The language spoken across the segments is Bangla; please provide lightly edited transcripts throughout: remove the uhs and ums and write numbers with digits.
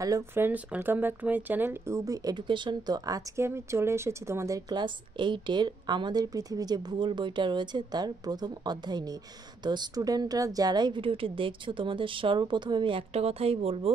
Hello friends, welcome back to my channel UB education. তো আজকে আমি চলে এসেছি তোমাদের ক্লাস 8-এর আমাদের পৃথিবী যে ভূগোল বইটা রয়েছে তার প্রথম অধ্যায় নিয়ে। তো স্টুডেন্টরা যারাই ভিডিওটি দেখছো, তোমাদের সর্বপ্রথম আমি একটা কথাই বলবো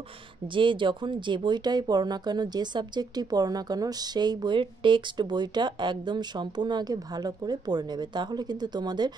যে যখন যে বইটাই পড়ো না কেন, যে সাবজেক্টই পড়ো না কেন, সেই বইয়ের টেক্সট বইটা একদম সম্পূর্ণ আগে ভালো করে পড়ে নেবে। তাহলে কিন্তু তোমাদের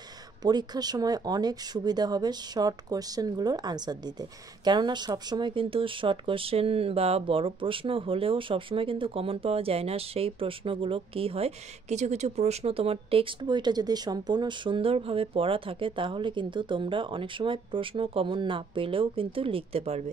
পরীক্ষার সময় অনেক সুবিধা হবে শর্ট কোশ্চেনগুলোর আনসার দিতে। কেননা সবসময় কিন্তু শর্ট কোশ্চেন বা বড় প্রশ্ন হলেও সবসময় কিন্তু কমন পাওয়া যায় না। সেই প্রশ্নগুলো কি হয়, কিছু কিছু প্রশ্ন তোমার টেক্সট বইটা যদি সম্পূর্ণ সুন্দরভাবে পড়া থাকে তাহলে কিন্তু তোমরা অনেক সময় প্রশ্ন কমন না পেলেও কিন্তু লিখতে পারবে।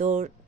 তো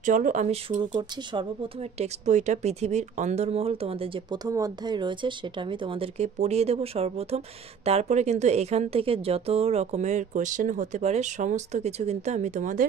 চলো আমি শুরু করছি। সর্বপ্রথমে টেক্সট বইটা পৃথিবীর অন্দরমহল তোমাদের যে প্রথম অধ্যায় রয়েছে সেটা আমি তোমাদেরকে পড়িয়ে দেবো সর্বপ্রথম। তারপরে কিন্তু এখান থেকে যত রকমের কোশ্চেন হতে পারে সমস্ত কিছু কিন্তু আমি তোমাদের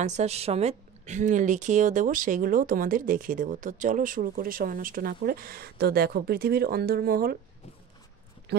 আনসার সমেত লিখিয়েও দেবো, সেগুলোও তোমাদের দেখিয়ে দেবো। তো চলো শুরু করি সময় নষ্ট না করে। তো দেখো পৃথিবীর অন্দরমহল,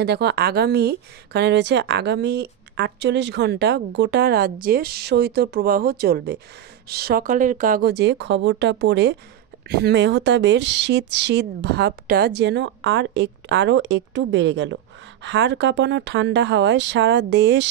দেখো আগামীখানে রয়েছে আগামী 48 ঘন্টা গোটা রাজ্যে শৈত্যপ্রবাহ চলবে। সকালের কাগজে খবরটা পড়ে মেহতাবের শীত শীত ভাবটা যেন আরও একটু বেড়ে গেল। হাড় কাঁপানো ঠান্ডা হাওয়ায় সারা দেশ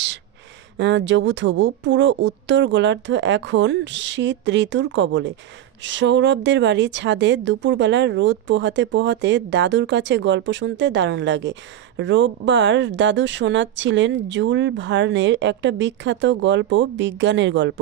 জবুথবু। পুরো উত্তর গোলার্ধ এখন শীত ঋতুর কবলে। সৌরভদের বাড়ির ছাদে দুপুরবেলা রোদ পোহাতে পোহাতে দাদুর কাছে গল্প শুনতে দারুণ লাগে। রোববার দাদু শোনাচ্ছিলেন জুল ভার্নের একটা বিখ্যাত গল্প, বিজ্ঞানের গল্প।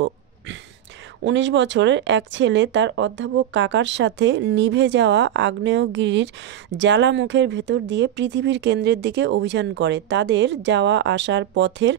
19 বছরের এক ছেলে তার অধ্যাপক কাকার সাথে নিভে যাওয়া আগ্নেয়গিরির জ্বালামুখের ভেতর দিয়ে পৃথিবীর কেন্দ্রের দিকে অভিযান করে। তাদের যাওয়া আসার পথের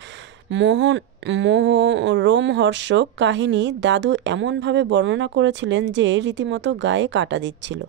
রোমহর্ষক কাহিনী দাদু এমনভাবে বর্ণনা করেছিলেন যে রীতিমতো গায়ে কাঁটা দিচ্ছিল।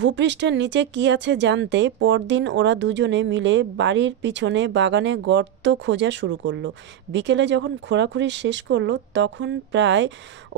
ভূপৃষ্ঠের নিচে কি আছে জানতে পরদিন ওরা দুজনে মিলে বাড়ির পিছনে বাগানে গর্ত খোঁজা শুরু করলো। বিকেলে যখন খোঁড়াখুড়ি শেষ করলো তখন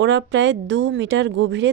ওরা প্রায় 2 মিটার গভীরে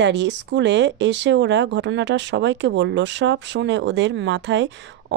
দাঁড়িয়ে স্কুলে এসে ওরা ঘটনাটা সবাইকে বলল। সব শুনে ওদের মাথায়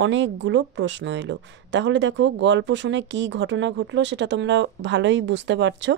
অনেকগুলো প্রশ্ন এলো। তাহলে দেখো গল্প শুনে কি ঘটনা ঘটলো সেটা তোমরা ভালোই বুঝতে পারছো।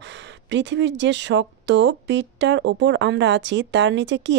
পৃথিবীর যে শক্ত পিঠটার ওপর আমরা আছি তার নিচে কি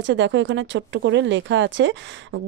আছে, দেখো এখানে ছোট্ট করে লেখা আছে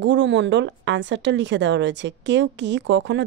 গুরুমণ্ডল। আনসারটা লিখে দেওয়া রয়েছে। কেউ কি কখনো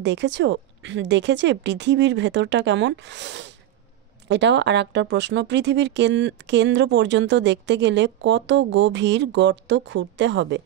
দেখেছে পৃথিবীর ভেতরটা কেমন? এটাও আর একটা প্রশ্ন। পৃথিবীর কেন্দ্র পর্যন্ত দেখতে গেলে কত গভীর গর্ত খুঁড়তে হবে?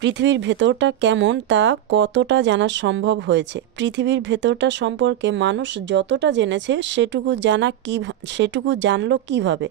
পৃথিবীর ভেতরটা কেমন তা কতটা জানা সম্ভব হয়েছে? পৃথিবীর ভেতরটা সম্পর্কে মানুষ যতটা জেনেছে সেটুকু জানলো কিভাবে?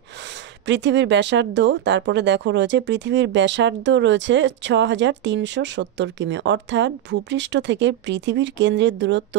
পৃথিবীর ব্যাসার্ধ, তারপরে দেখো রয়েছে পৃথিবীর ব্যাসার্ধ রয়েছে 6370 কিমি, অর্থাৎ ভূপৃষ্ঠ থেকে পৃথিবীর কেন্দ্রের দূরত্ব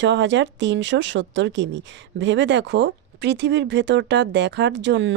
6370 কিমি। ভেবে দেখো পৃথিবীর ভেতরটা দেখার জন্য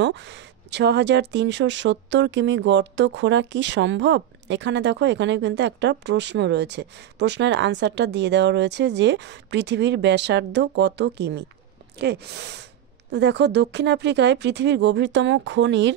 6370 কিমি গর্ত খোঁড়া কি সম্ভব? এখানে দেখো এখানে কিন্তু একটা প্রশ্ন রয়েছে, প্রশ্নের আনসারটা দিয়ে দেওয়া রয়েছে যে পৃথিবীর ব্যাসার্ধ কত কিমি। ওকে, তো দেখো দক্ষিণ আফ্রিকায় পৃথিবীর গভীরতম খনির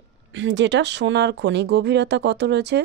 যেটা সোনার খনি, গভীরতা কত রয়েছে?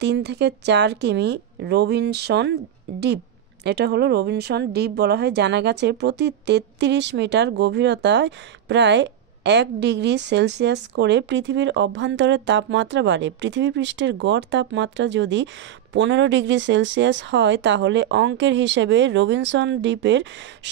3 থেকে 4 কিমি। রবিনসন দ্বীপ, এটা হলো রবিনসন দ্বীপ বলা হয়। জানা গেছে প্রতি 33 মিটার গভীরতায় প্রায় 1 ডিগ্রি সেলসিয়াস করে পৃথিবীর অভ্যন্তরের তাপমাত্রা বাড়ে। পৃথিবী পৃষ্ঠের গড় তাপমাত্রা যদি 15 ডিগ্রি সেলসিয়াস হয় তাহলে অঙ্কের হিসেবে রবিনসন দ্বীপের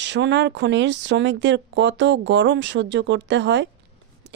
সোনার খনির শ্রমিকদের কত গরম সহ্য করতে হয়?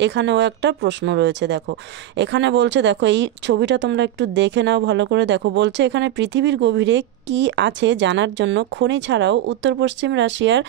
এখানেও একটা প্রশ্ন রয়েছে। দেখো এখানে বলছে, দেখো এই ছবিটা তোমরা একটু দেখে নাও ভালো করে। দেখো বলছে এখানে পৃথিবীর গভীরে কি আছে জানার জন্য খনি ছাড়াও উত্তর পশ্চিম রাশিয়ার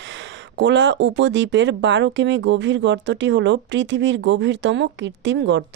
কোলা উপদ্বীপের 12 কিমি গভীর গর্তটি হলো পৃথিবীর গভীরতম কৃত্রিম গর্ত।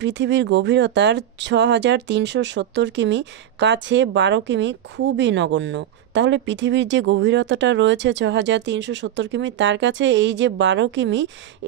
পৃথিবীর গভীরতার 6370 কিমি, কাছে 12 কিমি খুবই নগণ্য। তাহলে পৃথিবীর যে গভীরতাটা রয়েছে 6370 কিমি, তার কাছে এই যে 12 কিমি,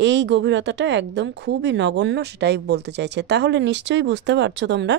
এই গভীরতাটা একদম খুবই নগণ্য, সেটাই বলতে চাইছে। তাহলে নিশ্চয়ই বুঝতে পারছো তোমরা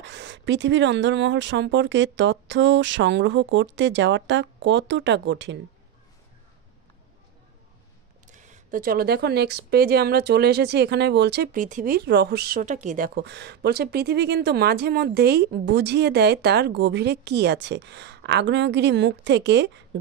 পৃথিবীর অন্দরমহল সম্পর্কে তথ্য সংগ্রহ করতে যাওয়াটা কতটা কঠিন। তো চলো দেখো নেক্সট পেজে আমরা চলে এসেছি। এখানে বলছে পৃথিবীর রহস্যটা কি। দেখো বলছে পৃথিবী কিন্তু মাঝে মধ্যেই বুঝিয়ে দেয় তার গভীরে কি আছে। আগ্নেয়গিরি মুখ থেকে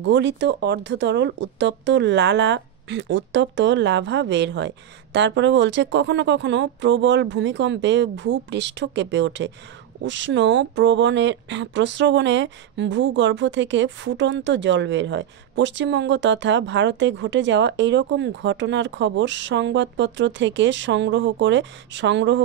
গলিত অর্ধতরল উত্তপ্ত লালা উত্তপ্ত লাভা বের হয়। তারপরে বলছে কখনো কখনো প্রবল ভূমিকম্পে ভূপৃষ্ঠ কেঁপে ওঠে। উষ্ণ প্রস্রবণে ভূগর্ভ থেকে ফুটন্ত জল বের হয়। পশ্চিমবঙ্গ তথা ভারতে ঘটে যাওয়া এইরকম ঘটনার খবর সংবাদপত্র থেকে সংগ্রহ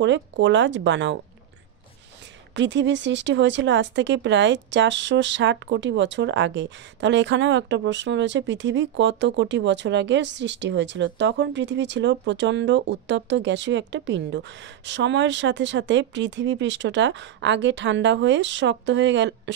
করে কোলাজ বানাও। পৃথিবীর সৃষ্টি হয়েছিল আজ থেকে প্রায় 460 কোটি বছর আগে। তাহলে এখানেও একটা প্রশ্ন রয়েছে, পৃথিবী কত কোটি বছর আগে সৃষ্টি হয়েছিল? তখন পৃথিবী ছিল প্রচণ্ড উত্তপ্ত গ্যাসীয় একটা পিণ্ড। সময়ের সাথে সাথে পৃথিবী পৃষ্ঠটা আগে ঠান্ডা হয়ে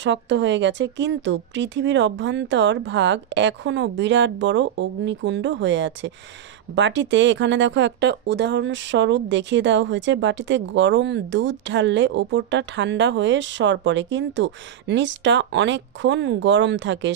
শক্ত হয়ে গেছে, কিন্তু পৃথিবীর অভ্যন্তর ভাগ এখনও বিরাট বড় অগ্নিকুণ্ড হয়ে আছে। বাটিতে এখানে দেখো একটা উদাহরণস্বরূপ দেখিয়ে দেওয়া হয়েছে। বাটিতে গরম দুধ ঢাললে ওপরটা ঠান্ডা হয়ে সর পড়ে, কিন্তু নিচটা অনেকক্ষণ গরম থাকে।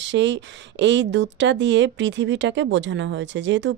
এই দুধটা দিয়ে পৃথিবীটাকে বোঝানো হয়েছে। যেহেতু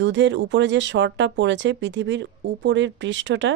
দুধের উপরে যে সরটা পড়েছে, পৃথিবীর উপরের পৃষ্ঠটা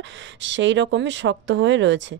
সেই রকমই শক্ত হয়ে রয়েছে।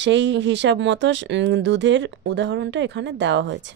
সেই হিসাব মতো দুধের উদাহরণটা এখানে দেওয়া হয়েছে।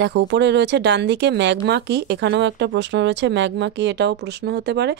দেখো উপরে রয়েছে ডান দিকে ম্যাগমা কি, এখানেও একটা প্রশ্ন রয়েছে ম্যাগমা কি, এটাও প্রশ্ন হতে পারে।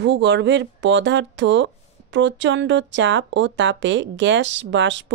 ভূগর্ভের পদার্থ প্রচণ্ড চাপ ও তাপে গ্যাস বাষ্প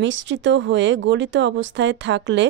মিশ্রিত হয়ে গলিত অবস্থায় থাকলে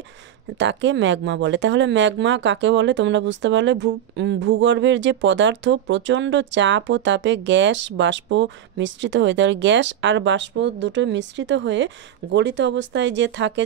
তাকে ম্যাগমা বলে। তাহলে ম্যাগমা কাকে বলে তোমরা বুঝতে পারলে। ভূগর্ভের যে পদার্থ প্রচণ্ড চাপ ও তাপে গ্যাস বাষ্প মিশ্রিত হয়ে, তাহলে গ্যাস আর বাষ্প দুটো মিশ্রিত হয়ে গলিত অবস্থায় যে থাকে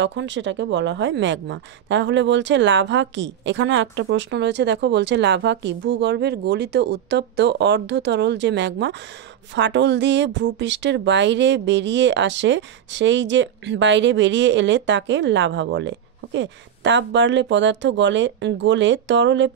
তখন সেটাকে বলা হয় ম্যাগমা। তাহলে বলছে লাভা কি, এখানেও একটা প্রশ্ন রয়েছে। দেখো বলছে লাভা কি, ভূগর্ভের গলিত উত্তপ্ত অর্ধতরল যে ম্যাগমা ফাটল দিয়ে ভূপৃষ্ঠের বাইরে বেরিয়ে আসে, সেই যে বাইরে বেরিয়ে এলে তাকে লাভা বলে। ওকে, তাপ বাড়লে পদার্থ গলে তরলে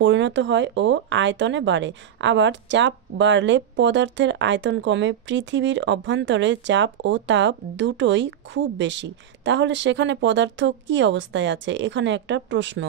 পরিণত হয় ও আয়তনে বাড়ে। আবার চাপ বাড়লে পদার্থের আয়তন কমে। পৃথিবীর অভ্যন্তরে চাপ ও তাপ দুটোই খুব বেশি। তাহলে সেখানে পদার্থ কি অবস্থায় আছে? এখানে একটা প্রশ্ন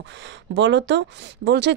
বলো তো। বলছে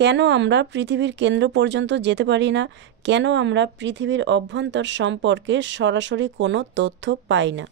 কেন আমরা পৃথিবীর কেন্দ্র পর্যন্ত যেতে পারি না? কেন আমরা পৃথিবীর অভ্যন্তর সম্পর্কে সরাসরি কোনো তথ্য পাই না?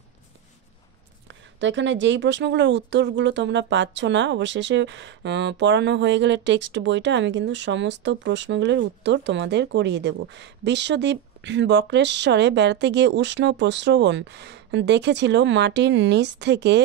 তো এখানে যেই প্রশ্নগুলোর উত্তরগুলো তোমরা পাচ্ছ না, অবশেষে পড়ানো হয়ে গেলে টেক্সট বইটা আমি কিন্তু সমস্ত প্রশ্নগুলোর উত্তর তোমাদের করিয়ে দেব। বিশ্বদ্বীপ বক্রেশ্বরে বেড়াতে গিয়ে উষ্ণ প্রস্রবণ দেখেছিল মাটির নিচ থেকে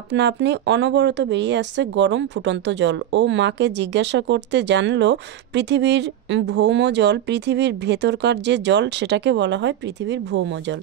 আপনা আপনি অনবরত বেরিয়ে আসছে গরম ফুটন্ত জল। ও মাকে জিজ্ঞাসা করতে জানলো পৃথিবীর ভৌমজল, পৃথিবীর ভেতরকার যে জল সেটাকে বলা হয় পৃথিবীর ভৌমজল।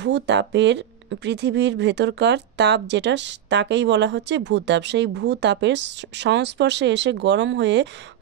ভূতাপের পৃথিবীর ভেতরকার তাপ যেটা তাকেই বলা হচ্ছে ভূতাপ। সেই ভূতাপের সংস্পর্শে এসে গরম হয়ে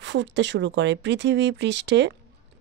ফুটতে শুরু করে। পৃথিবী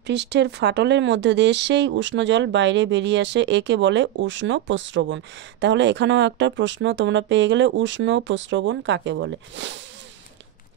পৃষ্ঠের ফাটলের মধ্যে দিয়ে সেই উষ্ণ জল বাইরে বেরিয়ে আসে, একে বলে উষ্ণ প্রস্রবণ। তাহলে এখানেও একটা প্রশ্ন তোমরা পেয়ে গেলে, উষ্ণ প্রস্রবণ কাকে বলে।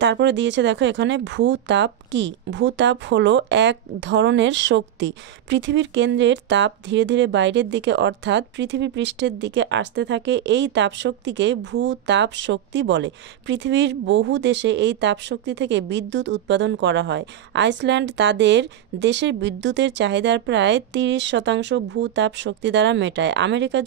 তারপরে দিয়েছে দেখো এখানে ভূতাপ কি। ভূতাপ হলো এক ধরনের শক্তি। পৃথিবীর কেন্দ্রের তাপ ধীরে ধীরে বাইরের দিকে অর্থাৎ পৃথিবীর পৃষ্ঠের দিকে আসতে থাকে। এই তাপশক্তিকে ভূতাপ শক্তি বলে। পৃথিবীর বহু দেশে এই তাপশক্তি থেকে বিদ্যুৎ উৎপাদন করা হয়। আইসল্যান্ড তাদের দেশের বিদ্যুতের চাহিদার প্রায় 30% ভূতাপ শক্তি দ্বারা মেটায়। আমেরিকা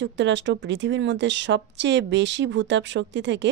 যুক্তরাষ্ট্র পৃথিবীর মধ্যে সবচেয়ে বেশি ভূতাপ শক্তি থেকে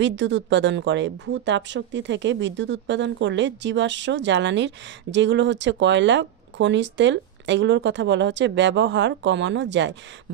বিদ্যুৎ উৎপাদন করে। ভূতাপ শক্তি থেকে বিদ্যুৎ উৎপাদন করলে জীবাশ্ম জ্বালানির যেগুলো হচ্ছে কয়লা, খনিজ তেল, এগুলোর কথা বলা হচ্ছে ব্যবহার কমানো যায়।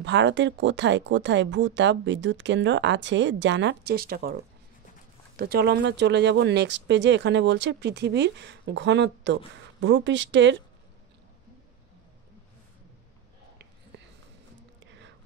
ভারতের কোথায় কোথায় ভূতাপ বিদ্যুৎ কেন্দ্র আছে জানার চেষ্টা করো। তো চলো আমরা চলে যাব নেক্সট পেজে। এখানে বলছে পৃথিবীর ঘনত্ব।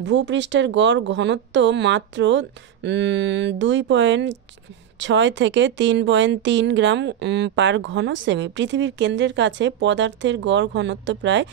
ভূপৃষ্ঠের গড় ঘনত্ব মাত্র 2.6 থেকে 3.3 গ্রাম পার ঘন সেমি। পৃথিবীর কেন্দ্রের কাছে পদার্থের গড় ঘনত্ব প্রায়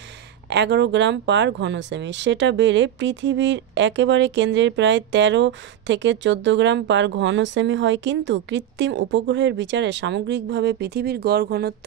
11 গ্রাম পার ঘন সেমি। সেটা বেড়ে পৃথিবীর একেবারে কেন্দ্রের প্রায় 13 থেকে 14 গ্রাম পার ঘন সেমি হয়। কিন্তু কৃত্রিম উপগ্রহের বিচারে সামগ্রিকভাবে পৃথিবীর গড় ঘনত্ব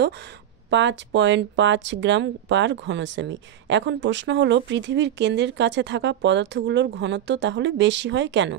5.5 গ্রাম পার ঘন সেমি। এখন প্রশ্ন হলো, পৃথিবীর কেন্দ্রের কাছে থাকা পদার্থগুলোর ঘনত্ব তাহলে বেশি হয় কেন?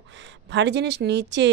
ভারী জিনিস নিচে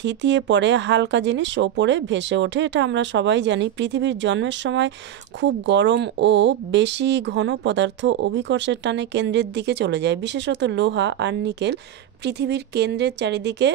থিতিয়ে পড়ে, হালকা জিনিস ওপরে ভেসে ওঠে, এটা আমরা সবাই জানি। পৃথিবীর জন্মের সময় খুব গরম ও বেশি ঘন পদার্থ অভিকর্ষের টানে কেন্দ্রের দিকে চলে যায়। বিশেষত লোহা আর নিকেল পৃথিবীর কেন্দ্রের চারিদিকে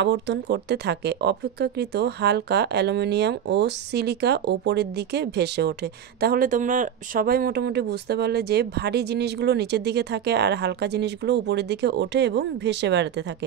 আবর্তন করতে থাকে। অপেক্ষাকৃত হালকা অ্যালুমিনিয়াম ও সিলিকা ওপরের দিকে ভেসে ওঠে। তাহলে তোমরা সবাই মোটামুটি বুঝতে পারলে যে ভারী জিনিসগুলো নিচের দিকে থাকে আর হালকা জিনিসগুলো উপরের দিকে ওঠে এবং ভেসে বেড়াতে থাকে।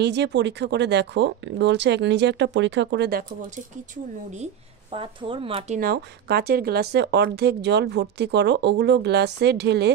নিজে পরীক্ষা করে দেখো বলছে, নিজে একটা পরীক্ষা করে দেখো বলছে। কিছু নুড়ি, পাথর, মাটি নাও, কাচের গ্লাসে অর্ধেক জল ভর্তি করো, ওগুলো গ্লাসে ঢেলে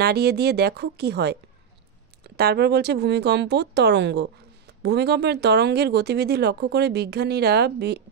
নাড়িয়ে দিয়ে দেখো কি হয়। তারপর বলছে ভূমিকম্প তরঙ্গ। ভূমিকম্পের তরঙ্গের গতিবিধি লক্ষ্য করে বিজ্ঞানীরা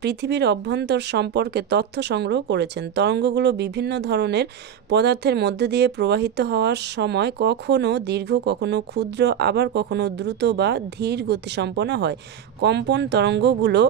পৃথিবীর অভ্যন্তর সম্পর্কে তথ্য সংগ্রহ করেছেন। তরঙ্গগুলো বিভিন্ন ধরনের পদার্থের মধ্য দিয়ে প্রবাহিত হওয়ার সময় কখনো দীর্ঘ, কখনো ক্ষুদ্র, আবার কখনো দ্রুত বা ধীর গতিসম্পন্ন হয়। কম্পন তরঙ্গগুলো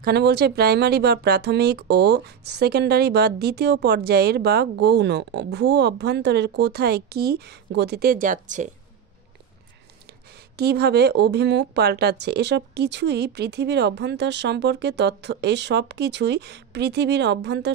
এখানে বলছে প্রাইমারি বা প্রাথমিক ও সেকেন্ডারি বা দ্বিতীয় পর্যায়ের বা গৌণ ভূ অভ্যন্তরের কোথায় কি গতিতে যাচ্ছে, কিভাবে অভিমুখ পাল্টাচ্ছে, এসব কিছুই পৃথিবীর অভ্যন্তর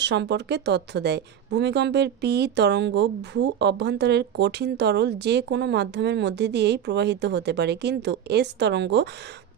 সম্পর্কে তথ্য দেয়। ভূমিকম্পের পি তরঙ্গ ভূ অভ্যন্তরের কঠিন তরল যে কোনো মাধ্যমের মধ্যে দিয়েই প্রবাহিত হতে পারে, কিন্তু এস তরঙ্গ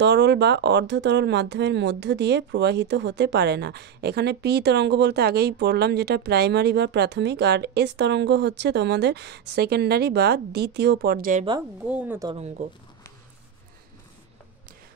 তরল বা অর্ধতরল মাধ্যমের মধ্য দিয়ে প্রবাহিত হতে পারে না। এখানে পি তরঙ্গ বলতে আগেই পড়লাম যেটা প্রাইমারি বা প্রাথমিক, আর এস তরঙ্গ হচ্ছে তোমাদের সেকেন্ডারি বা দ্বিতীয় পর্যায়ের বা গৌণ তরঙ্গ।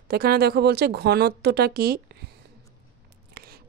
তো এখানে দেখো বলছে ঘনত্বটা কি।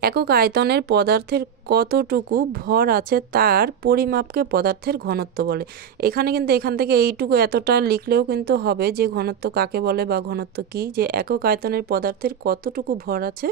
একক আয়তনের পদার্থের কতটুকু ভর আছে তার পরিমাপকে পদার্থের ঘনত্ব বলে। এখানে কিন্তু এখান থেকে এইটুকু এতটা লিখলেও কিন্তু হবে যে ঘনত্ব কাকে বলে বা ঘনত্ব কি, যে একক আয়তনের পদার্থের কতটুকু ভর আছে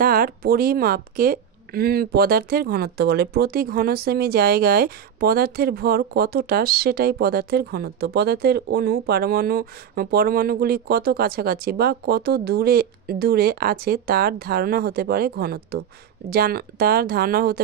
তার পরিমাপকে পদার্থের ঘনত্ব বলে। প্রতি ঘন সেমি জায়গায় পদার্থের ভর কতটা সেটাই পদার্থের ঘনত্ব। পদার্থের পরমাণুগুলি কত কাছাকাছি বা কত দূরে আছে তার ধারণা হতে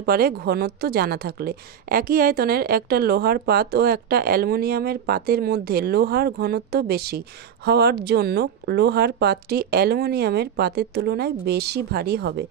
পারে ঘনত্ব জানা থাকলে। একই আয়তনের একটা লোহার পাত ও একটা অ্যালুমিনিয়ামের পাতের মধ্যে লোহার ঘনত্ব বেশি হওয়ার জন্য লোহার পাতটি অ্যালুমিনিয়ামের পাতের তুলনায় বেশি ভারী হবে।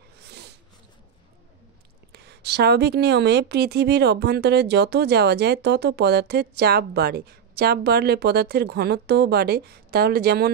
স্বাভাবিক নিয়মে পৃথিবীর অভ্যন্তরে যত যাওয়া যায় তত পদার্থের চাপ বাড়ে। চাপ বাড়লে পদার্থের ঘনত্বও বাড়ে। তাহলে যেমন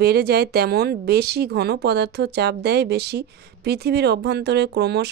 বেড়ে যায় তেমন বেশি ঘন পদার্থ চাপ দেয় বেশি। পৃথিবীর অভ্যন্তরে ক্রমশ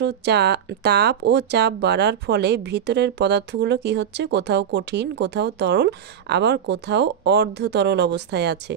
তাপ ও চাপ বাড়ার ফলে ভিতরের পদার্থগুলো কি হচ্ছে, কোথাও কঠিন, কোথাও তরল, আবার কোথাও অর্ধতরল অবস্থায় আছে।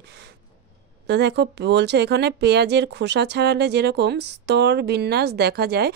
তো দেখো বলছে এখানে পেঁয়াজের খোসা ছাড়ালে যেরকম স্তর বিন্যাস দেখা যায়,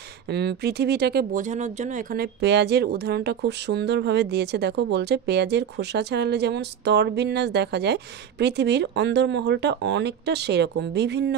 পৃথিবীটাকে বোঝানোর জন্য এখানে পেঁয়াজের উদাহরণটা খুব সুন্দরভাবে দিয়েছে। দেখো বলছে পেঁয়াজের খোসা ছাড়ালে যেমন স্তর বিন্যাস দেখা যায়, পৃথিবীর অন্দরমহলটা অনেকটা সেরকম বিভিন্ন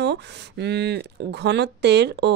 ঘনত্বের ও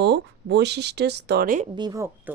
বৈশিষ্ট্যের স্তরে বিভক্ত।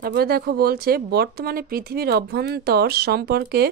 তারপরে দেখো বলছে বর্তমানে পৃথিবীর অভ্যন্তর সম্পর্কে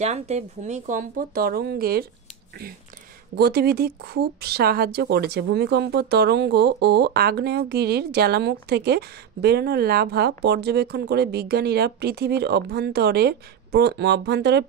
জানতে ভূমিকম্প তরঙ্গের গতিবিধি খুব সাহায্য করেছে। ভূমিকম্প তরঙ্গ ও আগ্নেয়গিরির জ্বালামুখ থেকে বেরোনো লাভা পর্যবেক্ষণ করে বিজ্ঞানীরা পৃথিবীর অভ্যন্তরে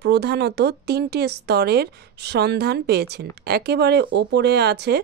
প্রধানত তিনটি স্তরের সন্ধান পেয়েছেন। একেবারে ওপরে আছে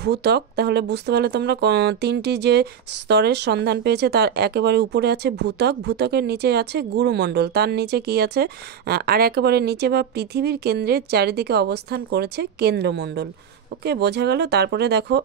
ভূত্বক, তাহলে বুঝতে পারলে তোমরা তিনটি যে স্তরের সন্ধান পেয়েছে তার একেবারে উপরে আছে ভূত্বক, ভূত্বকের নিচে আছে গুরুমণ্ডল, তার নিচে কি আছে, আর একেবারে নিচে বা পৃথিবীর কেন্দ্রের চারিদিকে অবস্থান করেছে কেন্দ্রমণ্ডল। ওকে, বোঝা গেল। তারপরে দেখো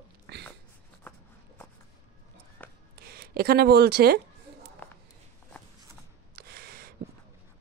এখানে বলছে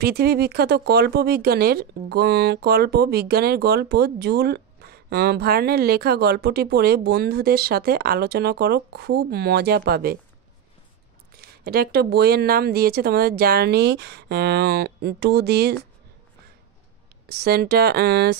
পৃথিবী বিখ্যাত কল্পবিজ্ঞানের গল্প জুল ভার্নের লেখা গল্পটি পড়ে বন্ধুদের সাথে আলোচনা করো, খুব মজা পাবে। এটা একটা বইয়ের নাম দিয়েছে তোমাদের, journey to the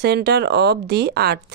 centre of the earth.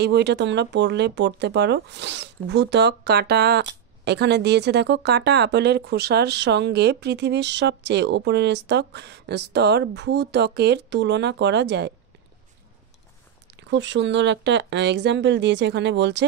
এই বইটা তোমরা পড়তে পারো। ভূত্বক কাটা এখানে দিয়েছে, দেখো কাটা আপেলের খোসার সঙ্গে পৃথিবীর সবচেয়ে উপরের স্তর ভূত্বকের তুলনা করা যায়। খুব সুন্দর একটা এক্সাম্পল দিয়েছে। এখানে বলছে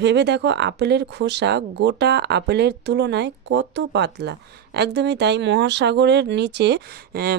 ভেবে দেখো আপেলের খোসা গোটা আপেলের তুলনায় কত পাতলা। একদমই তাই, মহাসাগরের নিচে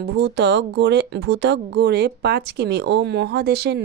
ভূত্বক গড়ে 5 কিমি ও মহাদেশের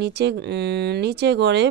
নিচে গড়ে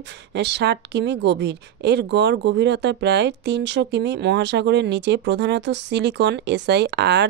60 কিমি গভীর। এর গড় গভীরতা প্রায় 300 কিমি। মহাসাগরের নিচে প্রধানত সিলিকন SI আর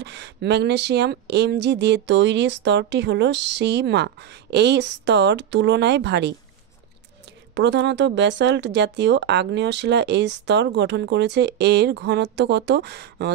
ম্যাগনেসিয়াম Mg দিয়ে তৈরি স্তরটি হলো সীমা। এই স্তর তুলনায় ভারী। প্রধানত ব্যাসাল্ট জাতীয় আগ্নেয়শিলা এই স্তর গঠন করেছে। এর ঘনত্ব কত?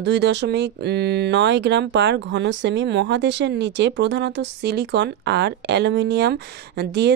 2.9 গ্রাম পার ঘন সেমি। মহাদেশের নিচে প্রধানত সিলিকন আর অ্যালুমিনিয়াম দিয়ে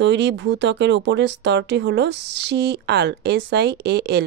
তৈরি ভূত্বকের ওপরের স্তরটি হলো সিআল SiAl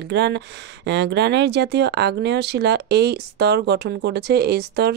গ্রানাইট জাতীয় আগ্নেয়শিলা এই স্তর গঠন করেছে। এই স্তর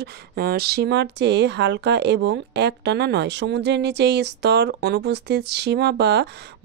সীমার চেয়ে হালকা এবং একটানা নয়। সমুদ্রের নিচে এই স্তর অনুপস্থিত। সীমা বা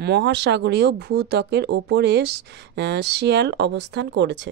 মহাসাগরীয় ভূত্বকের ওপরে সিয়াল অবস্থান করেছে।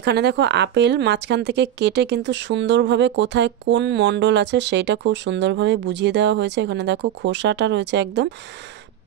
এখানে দেখো আপেল মাঝখান থেকে কেটে কিন্তু সুন্দরভাবে কোথায় কোন মণ্ডল আছে সেইটা খুব সুন্দরভাবে বুঝিয়ে দেওয়া হয়েছে। এখানে দেখো খোসাটা রয়েছে একদম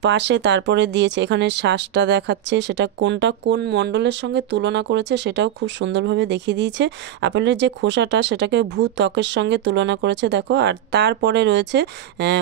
পাশে, তারপরে দিয়েছে এখানে শ্বাসটা দেখাচ্ছে, সেটা কোনটা কোন মণ্ডলের সঙ্গে তুলনা করেছে সেটাও খুব সুন্দরভাবে দেখিয়ে দিয়েছে। আপেলের যে খোসাটা সেটাকে ভূত্বকের সঙ্গে তুলনা করেছে দেখো। আর তারপরে রয়েছে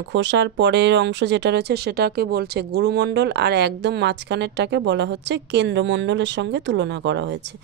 খোসার পরের অংশ যেটা রয়েছে সেটাকে বলছে গুরুমণ্ডল, আর একদম মাঝখানেরটাকে বলা হচ্ছে কেন্দ্রমণ্ডলের সঙ্গে তুলনা করা হয়েছে।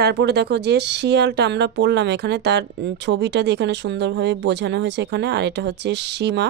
তারপরে দেখো যে শিয়ালটা আমরা পড়লাম এখানে, তার ছবিটা দিয়ে এখানে সুন্দরভাবে বোঝানো হয়েছে এখানে। আর এটা হচ্ছে সীমা,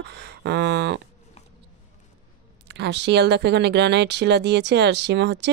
আর শিয়াল দেখো এখানে গ্রানাইট শিলা দিয়েছে, আর সীমা হচ্ছে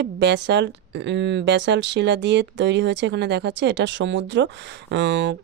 ব্যাসাল্ট শিলা দিয়ে তৈরি হয়েছে এখানে দেখাচ্ছে। এটা সমুদ্র,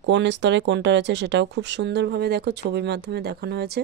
কোন স্তরে কোনটা রয়েছে সেটাও খুব সুন্দরভাবে দেখো ছবির মাধ্যমে দেখানো হয়েছে।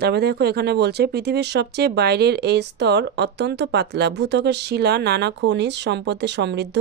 তারপরে দেখো এখানে বলছে পৃথিবীর সবচেয়ে বাইরের এই স্তর অত্যন্ত পাতলা। ভূত্বকের শিলা নানা খনিজ সম্পদে সমৃদ্ধ।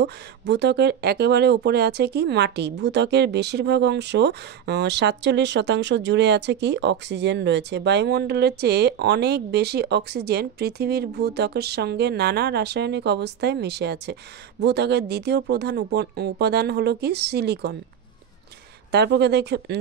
ভূত্বকের একেবারে উপরে আছে কি? মাটি। ভূত্বকের বেশিরভাগ অংশ 47% জুড়ে আছে কি? অক্সিজেন রয়েছে। বায়ুমণ্ডলের চেয়ে অনেক বেশি অক্সিজেন পৃথিবীর ভূত্বকের সঙ্গে নানা রাসায়নিক অবস্থায় মিশে আছে। ভূত্বকের দ্বিতীয় প্রধান উপাদান হলো কি? সিলিকন। তারপরে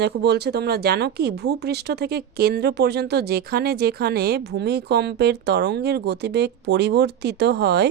দেখো বলছে তোমরা জানো কি? ভূপৃষ্ঠ থেকে কেন্দ্র পর্যন্ত যেখানে যেখানে ভূমিকম্পের তরঙ্গের গতিবেগ পরিবর্তিত হয়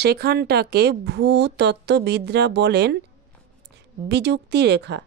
সেখানটাকে ভূতত্ত্ববিদরা বলেন বিযুক্তি রেখা।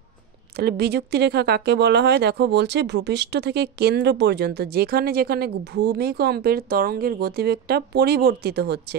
তাহলে বিযুক্তি রেখা কাকে বলা হয়? দেখো বলছে ভূপৃষ্ঠ থেকে কেন্দ্র পর্যন্ত যেখানে যেখানে ভূমিকম্পের তরঙ্গের গতিবেগটা পরিবর্তিত হচ্ছে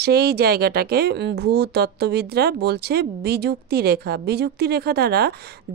সেই জায়গাটাকে ভূতত্ত্ববিদরা বলছে বিযুক্তি রেখা। বিযুক্তি রেখা দ্বারা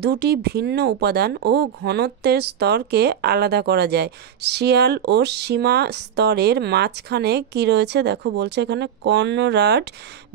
দুটি ভিন্ন উপাদান ও ঘনত্বের স্তরকে আলাদা করা যায়। শিয়াল ও সীমা স্তরের মাঝখানে কি রয়েছে? দেখো বলছে এখানে কনরাড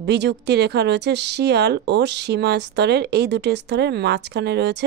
বিযুক্তি রেখা রয়েছে। শিয়াল ও সীমা স্তরের এই দুটি স্তরের মাঝখানে রয়েছে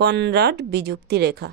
কনরাড বিযুক্তি রেখা।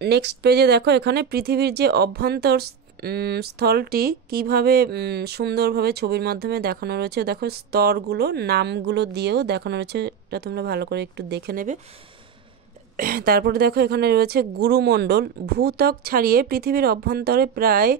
নেক্সট পেজে দেখো এখানে পৃথিবীর যে অভ্যন্তর স্থলটি কিভাবে সুন্দরভাবে ছবির মাধ্যমে দেখানো রয়েছে। দেখো স্তরগুলো নামগুলো দিয়েও দেখানো রয়েছে, এটা তোমরা ভালো করে একটু দেখে নেবে। তারপরে দেখো এখানে রয়েছে গুরুমণ্ডল। ভূত্বক ছাড়িয়ে পৃথিবীর অভ্যন্তরে প্রায়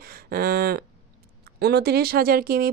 29,000 কিমি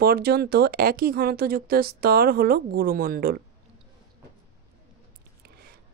পর্যন্ত একই ঘনত্বযুক্ত স্তর হলো গুরুমণ্ডল।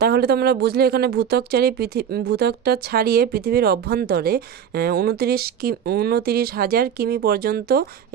তাহলে তোমরা বুঝলে এখানে ভূত্বকটা ছাড়িয়ে পৃথিবীর অভ্যন্তরে 29,000 কিমি পর্যন্ত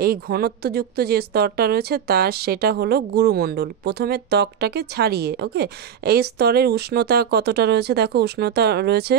এই ঘনত্বযুক্ত যে স্তরটা রয়েছে সেটা হলো গুরুমণ্ডল। প্রথমে ত্বকটাকে ছাড়িয়ে, ওকে। এই স্তরের উষ্ণতা কতটা রয়েছে? দেখো উষ্ণতা রয়েছে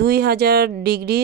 2000 ডিগ্রি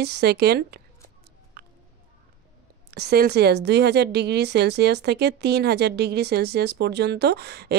সেলসিয়াস, 2000 ডিগ্রি সেলসিয়াস থেকে 3000 ডিগ্রি সেলসিয়াস পর্যন্ত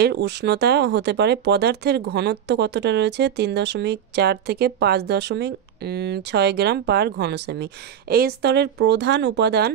এর উষ্ণতা হতে পারে। পদার্থের ঘনত্ব কতটা রয়েছে? 3.4 থেকে 5.6 গ্রাম পার ঘন সেমি। এই স্তরের প্রধান উপাদান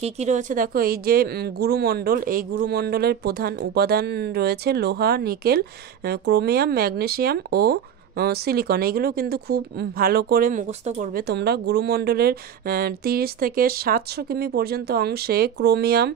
কি কি রয়েছে? দেখো এই যে গুরুমণ্ডল, এই গুরুমণ্ডলের প্রধান উপাদান রয়েছে লোহা, নিকেল, ক্রোমিয়াম, ম্যাগনেসিয়াম ও সিলিকন। এগুলো কিন্তু খুব ভালো করে মুখস্থ করবে তোমরা। গুরুমণ্ডলের 30 থেকে 700 কিমি পর্যন্ত অংশে ক্রোমিয়াম,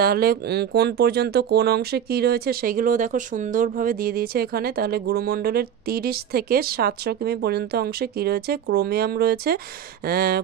তাহলে কোন পর্যন্ত কোন অংশে কি রয়েছে সেগুলোও দেখো সুন্দরভাবে দিয়ে দিয়েছে এখানে। তাহলে গুরুমণ্ডলের 30 থেকে 700 কিমি পর্যন্ত অংশে কি রয়েছে? ক্রোমিয়াম রয়েছে।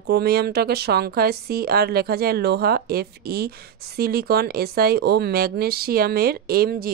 ক্রোমিয়ামটাকে সংখ্যায় CR লেখা যায়, লোহা FE, সিলিকন SI ও ম্যাগনেসিয়ামের MG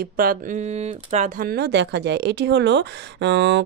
প্রাধান্য দেখা যায়। এটি হলো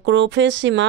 ক্রোফেসিমা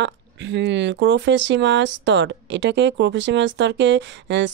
ক্রোফেসিমা স্তর, এটাকে ক্রোফেসিমা স্তরকে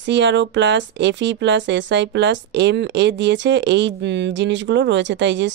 CRO plus FE plus SI plus MA দিয়েছে। এই জিনিসগুলো রয়েছে, তাই যে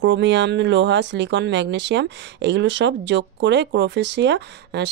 ক্রোমিয়াম, লোহা, সিলিকন, ম্যাগনেসিয়াম এগুলো সব যোগ করে ক্রোফেসিয়া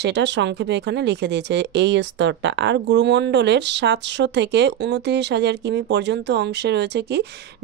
সেটা সংক্ষেপে এখানে লিখে দিয়েছে এই স্তরটা। আর গুরুমণ্ডলের 700 থেকে 29,000 কিমি পর্যন্ত অংশে রয়েছে কি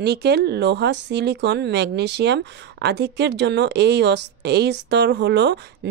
নিকেল, লোহা, সিলিকন, ম্যাগনেসিয়াম। আধিক্যের জন্য এই স্তর হলো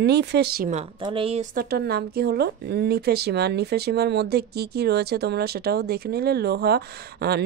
নিফেসিমা। তাহলে এই স্তরটার নাম কি হলো? নিফেসিমা। নিফেসিমার মধ্যে কি কি রয়েছে তোমরা সেটাও দেখে নিলে,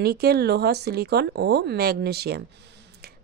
নিকেল, লোহা, সিলিকন ও ম্যাগনেসিয়াম।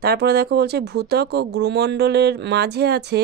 তারপরে দেখো বলছে ভূত্বক ও গুরুমণ্ডলের মাঝে আছে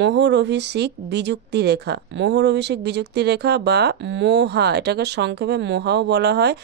মোহরভিষিক বিযুক্তি রেখা। মোহরভিষিক বিযুক্তি রেখা বা মোহা, এটাকে সংক্ষেপে মোহাও বলা হয়।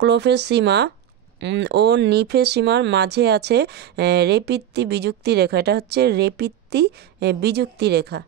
ক্লোফেসিমা ও নিফেসিমার মাঝে আছে রেপিত্তি বিযুক্তি রেখা। এটা হচ্ছে রেপিত্তি বিযুক্তি রেখা।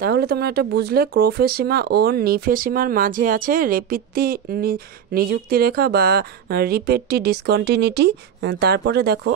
তাহলে তোমরা এটা বুঝলে, ক্রোফেসিমা ও নিফেসিমার মাঝে আছে রেপিত্তি নিযুক্তি রেখা বা রিপেট্টি ডিসকন্টিনিউটি। তারপরে দেখো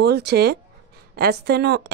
বলছে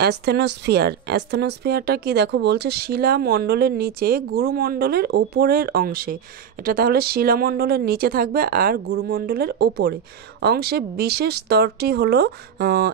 অ্যাস্থেনোস্ফিয়ারটা কি দেখো বলছে শিলামণ্ডলের নিচে গুরুমণ্ডলের ওপরের অংশে। এটা তাহলে শিলামণ্ডলের নিচে থাকবে আর গুরুমণ্ডলের ওপরে অংশে বিশেষ স্তরটি হলো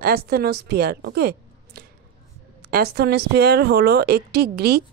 অ্যাস্থেনোস্ফিয়ার। ওকে, অ্যাস্থেনোস্ফিয়ার হলো একটি গ্রিক,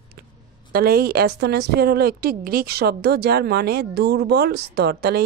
তাহলে এই অ্যাস্থেনোস্ফিয়ার হলো একটি গ্রিক শব্দ যার মানে দুর্বল স্তর। তাহলে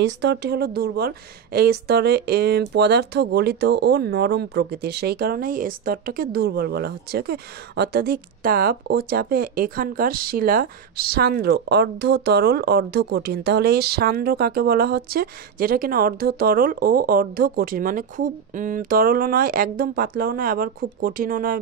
এই স্তরটি হলো দুর্বল। এই স্তরে পদার্থ গলিত ও নরম প্রকৃতির, সেই কারণেই এই স্তরটাকে দুর্বল বলা হচ্ছে। ওকে, অত্যাধিক তাপ ও চাপে এখানকার শিলা সান্দ্র, অর্ধ তরল অর্ধ কঠিন। তাহলে এই সান্দ্র কাকে বলা হচ্ছে? যেটা কিনা অর্ধ তরল ও অর্ধ কঠিন, মানে খুব তরলও নয়, একদম পাতলাও নয়, আবার খুব কঠিনও নয়,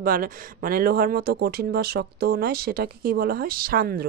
মানে লোহার মতো কঠিন বা শক্তও নয়, সেটাকে কি বলা হয়? সান্দ্র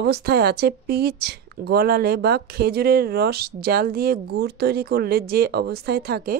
অবস্থায় আছে। পিচ গলালে বা খেজুরের রস জাল দিয়ে গুড় তৈরি করলে যে অবস্থায় থাকে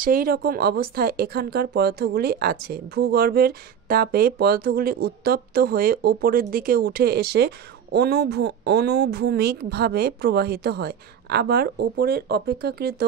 সেই রকম অবস্থায় এখানকার পদার্থগুলি আছে। ভূগর্ভের তাপে পদার্থগুলি উত্তপ্ত হয়ে ওপরের দিকে উঠে এসে অনুভূমিকভাবে প্রবাহিত হয়। আবার ওপরের অপেক্ষাকৃত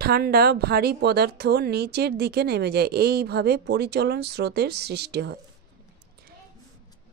ঠান্ডা ভারী পদার্থ নিচের দিকে নেমে যায়। এইভাবে পরিচলন স্রোতের সৃষ্টি হয়।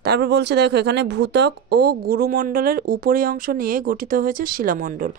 তারপর বলছে দেখো এখানে ভূত্বক ও গুরুমণ্ডলের উপরি অংশ নিয়ে গঠিত হয়েছে শিলামণ্ডল।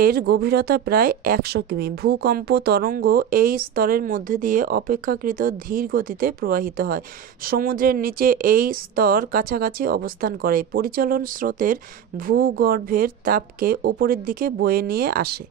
এর গভীরতা প্রায় 100 কিমি। ভূকম্প তরঙ্গ এই স্তরের মধ্যে দিয়ে অপেক্ষাকৃত ধীর গতিতে প্রবাহিত হয়। সমুদ্রের নিচে এই স্তর কাছাকাছি অবস্থান করে। পরিচলন স্রোতের ভূগর্ভের তাপকে ওপরের দিকে বয়ে নিয়ে আসে।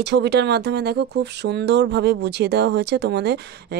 এই ছবিটার মাধ্যমে দেখো খুব সুন্দরভাবে বুঝিয়ে দেওয়া হয়েছে তোমাদের।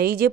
এই যে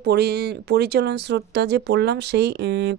পরিচলন স্রোতটা যে পড়লাম, সেই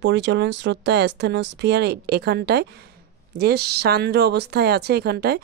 পরিচলন স্রোতটা অ্যাস্থেনোস্ফিয়ার এখানটায় যে সান্দ্র অবস্থায় আছে এখানটায়,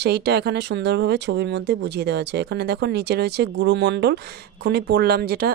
সেইটা এখানে সুন্দরভাবে ছবির মধ্যে বুঝিয়ে দেওয়া আছে। এখানে দেখো নিচে রয়েছে গুরুমণ্ডল, এখনই পড়লাম যেটা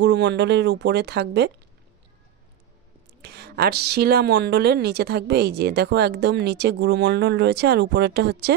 গুরুমণ্ডলের উপরে থাকবে, আর শিলামণ্ডলের নিচে থাকবে। এই যে দেখো একদম নিচে গুরুমণ্ডল রয়েছে আর উপরেরটা হচ্ছে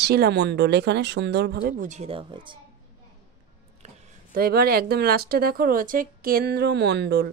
শিলামণ্ডল, এখানে সুন্দরভাবে বুঝিয়ে দেওয়া হয়েছে। তো এবার একদম লাস্টে দেখো রয়েছে কেন্দ্রমণ্ডল।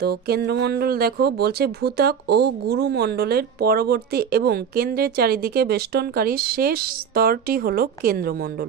তো কেন্দ্রমণ্ডল দেখো বলছে ভূত্বক ও গুরুমণ্ডলের পরবর্তী এবং কেন্দ্রের চারিদিকে বেষ্টনকারী শেষ স্তরটি হলো কেন্দ্রমণ্ডল।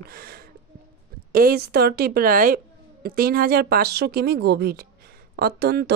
এই স্তরটি প্রায় 3,500 কিমি গভীর। অত্যন্ত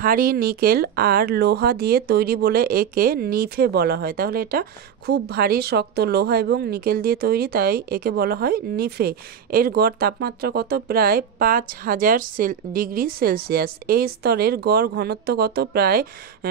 ভারী নিকেল আর লোহা দিয়ে তৈরি বলে একে নিফে বলা হয়। তাহলে এটা খুব ভারী শক্ত লোহা এবং নিকেল দিয়ে তৈরি, তাই একে বলা হয় নিফে। এর গড় তাপমাত্রা কত? প্রায় 5,000 ডিগ্রি সেলসিয়াস। এই স্তরের গড় ঘনত্ব কত? প্রায়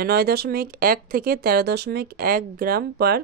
9.1 থেকে 13.1 গ্রাম পার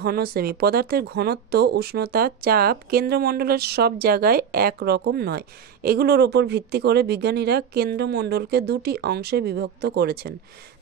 ঘন সেমি। পদার্থের ঘনত্ব, উষ্ণতা, চাপ কেন্দ্রমণ্ডলের সব জায়গায় একরকম নয়। এগুলোর ওপর ভিত্তি করে বিজ্ঞানীরা কেন্দ্রমণ্ডলকে দুটি অংশে বিভক্ত করেছেন।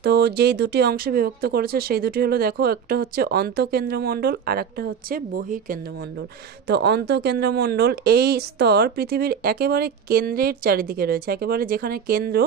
তো যেই দুটি অংশে বিভক্ত করেছে সেই দুটি হলো দেখো, একটা হচ্ছে অন্তঃকেন্দ্রমণ্ডল আর একটা হচ্ছে বহিঃকেন্দ্রমণ্ডল। তো অন্তঃকেন্দ্রমণ্ডল এই স্তর পৃথিবীর একেবারে কেন্দ্রের চারিদিকে রয়েছে, একেবারে যেখানে কেন্দ্র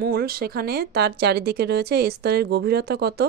মূল সেখানে তার চারিদিকে রয়েছে। এই স্তরের গভীরতা কত?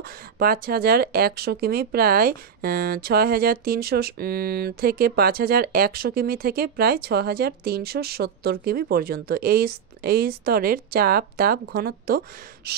5,100 কিমি, প্রায় 6,300 থেকে 5,100 কিমি থেকে প্রায় 6,370 কিমি পর্যন্ত। এই স্তরের চাপ তাপ ঘনত্ব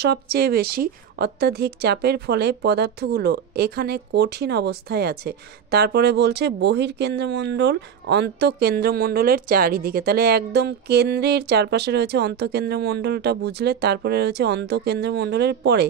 সবচেয়ে বেশি। অত্যাধিক চাপের ফলে পদার্থগুলো এখানে কঠিন অবস্থায় আছে। তারপরে বলছে বহির্কেন্দ্রমণ্ডল অন্তঃকেন্দ্রমণ্ডলের চারিদিকে, তাহলে একদম কেন্দ্রের চারপাশে রয়েছে অন্তঃকেন্দ্রমণ্ডলটা বুঝলে, তারপরে রয়েছে অন্তঃকেন্দ্রমণ্ডলের পরে,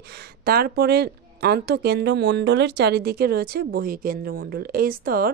তারপরে অন্তঃকেন্দ্রমণ্ডলের চারিদিকে রয়েছে বহির্কেন্দ্রমণ্ডল। এই স্তর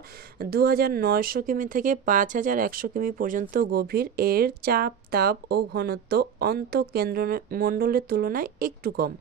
2900 কিমি থেকে 5100 কিমি পর্যন্ত গভীর। এর চাপ তাপ ও ঘনত্ব অন্তঃকেন্দ্রমণ্ডলের তুলনায় একটু কম।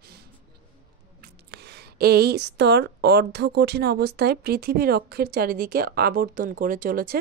এই স্তর অর্ধকঠিন অবস্থায় পৃথিবীর অক্ষের চারিদিকে আবর্তন করে চলেছে।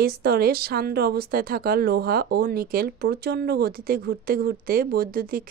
এই স্তরে সান্দ্র অবস্থায় থাকা লোহা ও নিকেল প্রচণ্ড গতিতে ঘুরতে ঘুরতে বৈদ্যুতিক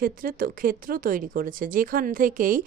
ক্ষেত্র তৈরি করেছে, যেখান থেকেই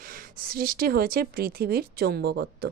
সৃষ্টি হয়েছে পৃথিবীর চৌম্বকত্ব।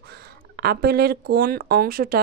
আপেলের কোন অংশটা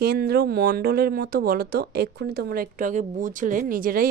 কেন্দ্রমণ্ডলের মতো বলো তো? এক্ষুনি তোমরা একটু আগে বুঝলে, নিজেরাই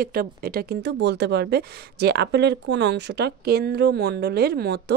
এটা কিন্তু বলতে পারবে যে আপেলের কোন অংশটা কেন্দ্রমণ্ডলের মতো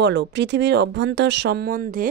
বলো। পৃথিবীর অভ্যন্তর সম্বন্ধে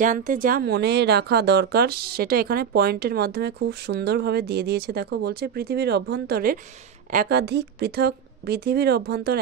জানতে যা মনে রাখা দরকার সেটা এখানে পয়েন্টের মাধ্যমে খুব সুন্দরভাবে দিয়ে দিয়েছে। দেখো বলছে পৃথিবীর অভ্যন্তর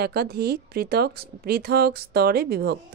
একাধিক পৃথক স্তরে বিভক্ত।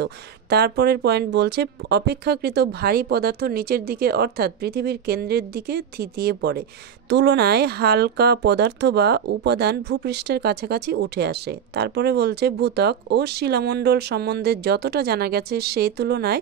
তারপরের পয়েন্ট বলছে অপেক্ষাকৃত ভারী পদার্থ নিচের দিকে অর্থাৎ পৃথিবীর কেন্দ্রের দিকে থিতিয়ে পড়ে, তুলনায় হালকা পদার্থ বা উপাদান ভূপৃষ্ঠের কাছাকাছি উঠে আসে। তারপরে বলছে ভূত্বক ও শিলামণ্ডল সম্বন্ধে যতটা জানা গেছে সেই তুলনায়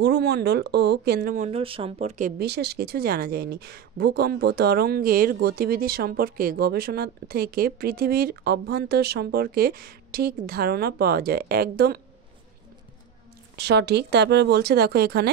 গুরুমণ্ডল ও কেন্দ্রমণ্ডল সম্পর্কে বিশেষ কিছু জানা যায়নি। ভূকম্প তরঙ্গের গতিবিধি সম্পর্কে গবেষণা থেকে পৃথিবীর অভ্যন্তর সম্পর্কে ঠিক ধারণা পাওয়া যায়। একদম সঠিক। তারপরে বলছে দেখো এখানে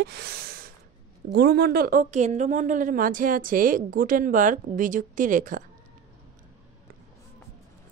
গুরুমণ্ডল ও কেন্দ্রমণ্ডলের মাঝে আছে গুটেনবার্গ বিযুক্তি রেখা।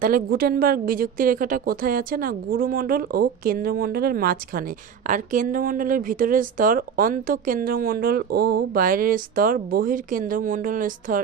তাহলে গুটেনবার্গ বিযুক্তি রেখাটা কোথায় আছে না গুরুমণ্ডল ও কেন্দ্রমণ্ডলের মাঝখানে। আর কেন্দ্রমণ্ডলের ভিতরের স্তর অন্তঃকেন্দ্রমণ্ডল ও বাইরের স্তর বহির্কেন্দ্রমণ্ডলের স্তর।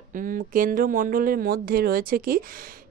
কেন্দ্রমণ্ডলের মধ্যে রয়েছে কি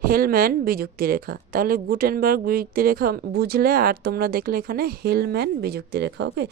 হেলম্যান বিযুক্তি রেখা। তাহলে গুটেনবার্গ বিযুক্তি রেখা বুঝলে, আর তোমরা দেখলে এখানে হেলম্যান বিযুক্তি রেখা। ওকে,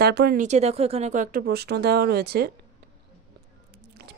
তারপরে নিচে দেখো এখানে কয়েকটা প্রশ্ন দেওয়া রয়েছে।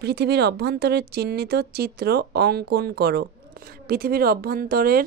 পৃথিবীর অভ্যন্তরের চিহ্নিত চিত্র অঙ্কন করো। পৃথিবীর অভ্যন্তরের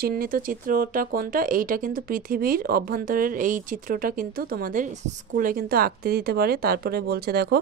চিহ্নিত চিত্রটা কোনটা? এইটা কিন্তু পৃথিবীর অভ্যন্তরের এই চিত্রটা কিন্তু তোমাদের স্কুলে কিন্তু আঁকতে দিতে পারে। তারপরে বলছে দেখো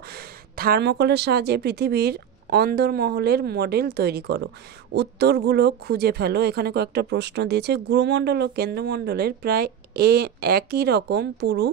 থার্মোকলের সাহায্যে পৃথিবীর অন্দরমহলের মডেল তৈরি করো। উত্তরগুলো খুঁজে ফেলো। এখানে কয়েকটা প্রশ্ন দিয়েছে। গুরুমণ্ডল ও কেন্দ্রমণ্ডলের প্রায় একই রকম পুরু।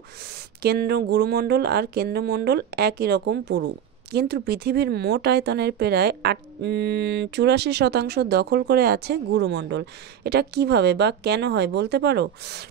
গুরুমণ্ডল আর কেন্দ্রমণ্ডল একই রকম পুরু, কিন্তু পৃথিবীর মোট আয়তনের প্রায় 84% দখল করে আছে গুরুমণ্ডল। এটা কিভাবে বা কেন হয় বলতে পারো?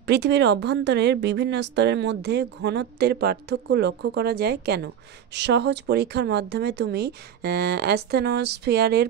পৃথিবীর অভ্যন্তরের বিভিন্ন স্তরের মধ্যে ঘনত্বের পার্থক্য লক্ষ্য করা যায় কেন? সহজ পরীক্ষার মাধ্যমে তুমি অ্যাস্থেনোস্ফিয়ারের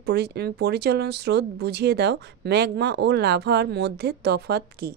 পরিচলন স্রোত বুঝিয়ে দাও। ম্যাগমা ও লাভার মধ্যে তফাৎ কী?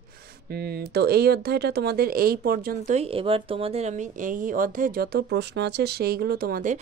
তো এই অধ্যায়টা তোমাদের এই পর্যন্তই। এবার তোমাদের আমি এই অধ্যায়ে যত প্রশ্ন আছে সেইগুলো তোমাদের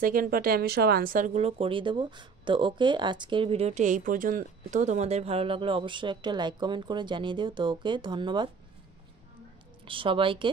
সেকেন্ড পার্টে আমি সব আনসারগুলো করিয়ে দেবো। তো ওকে, আজকের ভিডিওটি এই পর্যন্ত। তোমাদের ভালো লাগলে অবশ্যই একটা লাইক কমেন্ট করে জানিয়ে দিও। তো ওকে, ধন্যবাদ সবাইকে।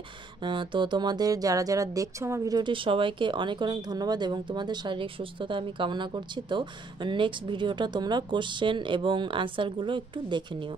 তো তোমাদের যারা যারা দেখছো আমার ভিডিওটি সবাইকে অনেক অনেক ধন্যবাদ এবং তোমাদের শারীরিক সুস্থতা আমি কামনা করছি। তো নেক্সট ভিডিওটা তোমরা কোশ্চেন এবং আনসারগুলো একটু দেখে নিও।